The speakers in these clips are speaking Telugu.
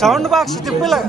సౌండ్ బాక్స్ తిప్పలే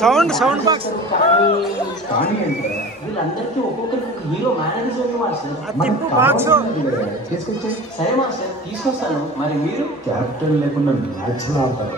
సౌండ్ బాక్స్ వీళ్ళందరికీ ఒక్కొక్కరికి హీరో మేనేజర్ ఉంది మాస్టర్. తిప్పు బాక్స్ సరే మాస్టర్ తీసుకొస్తాను. మరి మీరు క్యాప్టెన్ లేకుండా మ్యాచ్ లో ఆడతారు.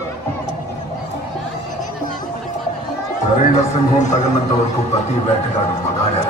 సరైన సింహం తగినంత వరకు ప్రతి వేటగాడు మగాడే.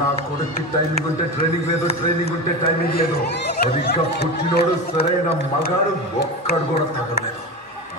నా కొడుక్కి టైమింగ్ ఉంటే ట్రైనింగ్ లేదు, ట్రైనింగ్ ఉంటే టైమింగ్ లేదు. సరిగ్గా పుట్టినోడు సరైన మగాడు ఒక్కడు కూడా తగలేదు.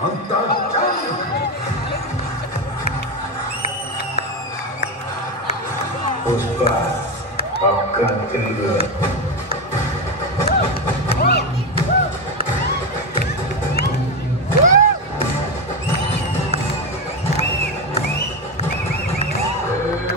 అంతా పుష్ప పక్క తెలుగు.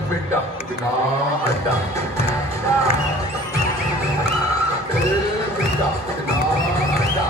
బిడ్డ నా అడ్డ బిడ్డ నా అడ్డ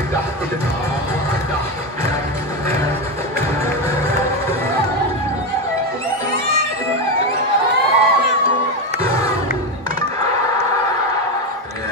బిడ్డ నా అడ్డ.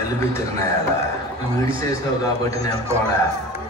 అల్లుబి తిన్నాయాలా నువ్వు విడిసేసినావు కాబట్టి నేను పోలా.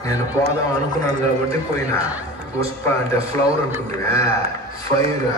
నేను పోదాం అనుకున్నాను కాబట్టి పోయినా. పుష్ప అంటే ఫ్లవర్ అనుకుంటున్నా, ఫైర్.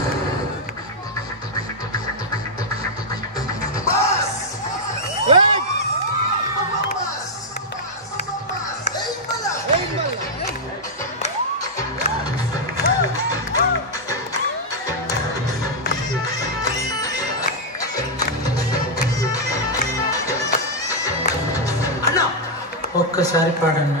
ఒక్కసారి పాడన్నా.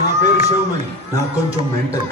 నా పేరు శివమణి, నాకు కొంచెం మెంటల్.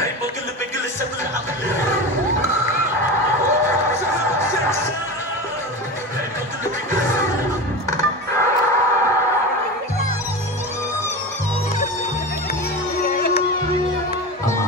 అమ్మా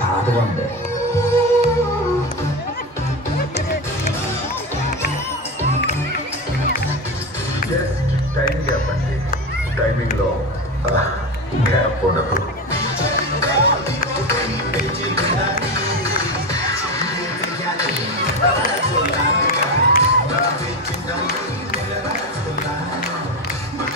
కాదుగా ఉంది. జస్ట్ టైం గ్యాప్ అండి. టైమింగ్ లో గ్యాప్ ఉండదు.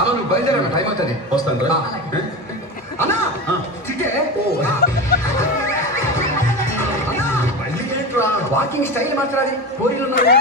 అలా నువ్వు బయలుదేరా, టైం అవుతుంది. వస్తాను రా అన్నా. చిట్టే మళ్ళీ ఏంట్రా వాకింగ్ స్టైల్ మార్చరాది. కోరిలు ఉన్నాయి.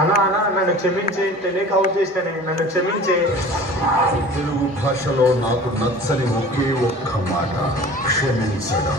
అన్నా నన్ను క్షమించి టెలిక్ అవుట్ చేసిన నన్ను క్షమించే. తెలుగు భాషలో నాకు నచ్చని ఒకే ఒక్క మాట క్షమించడం.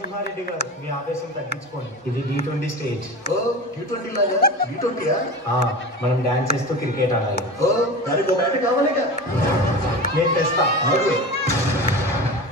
సింహారెడ్డి గారు మీ ఆవేశం తగ్గించుకోండి. ఇది T20 స్టేజ్. T20 లాగా T20 మనం డాన్స్ చేస్తూ క్రికెట్ ఆడాలి. దానికి ఒక బ్యాట్ కావాలిగా. నేను తెస్తా.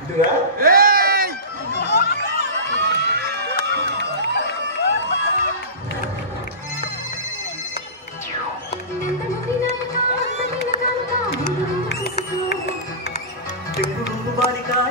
ఇదిగా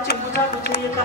చెంపు చాటు చేయక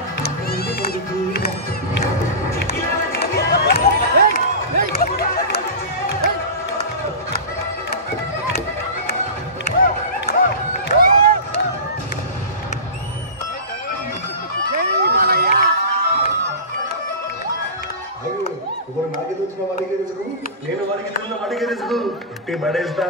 కూడా నాకే వచ్చిన వాడికి రుచుకు నేను వాడికి తెలియదు వాడికి రుచుకు పెట్టి పడేస్తా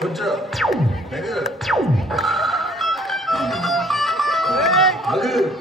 కొంచెం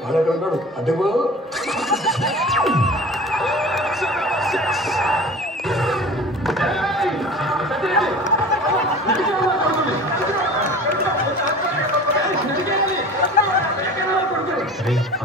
అడగన్నాడు అంటే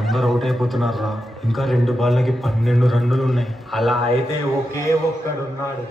అందరు అవుట్ అయిపోతున్నారా ఇంకా 2 బాళ్ళకి 12 రన్నులు ఉన్నాయి అలా అయితే ఒకే ఒక్కడున్నాడు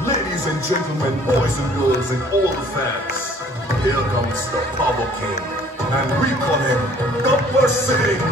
Ladies and gentlemen, boys and girls and all the fans, here comes the Power King and we call him Gabbar Singh.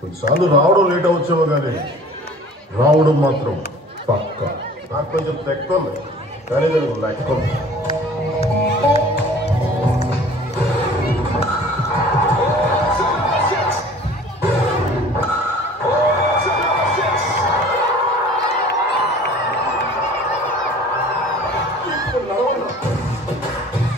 కొన్నిసార్లు రావడం లేట్ అవచ్చేమో కానీ రావడం మాత్రం పక్క నాకు కొంచెం తెక్కుంది కానీ లెక్క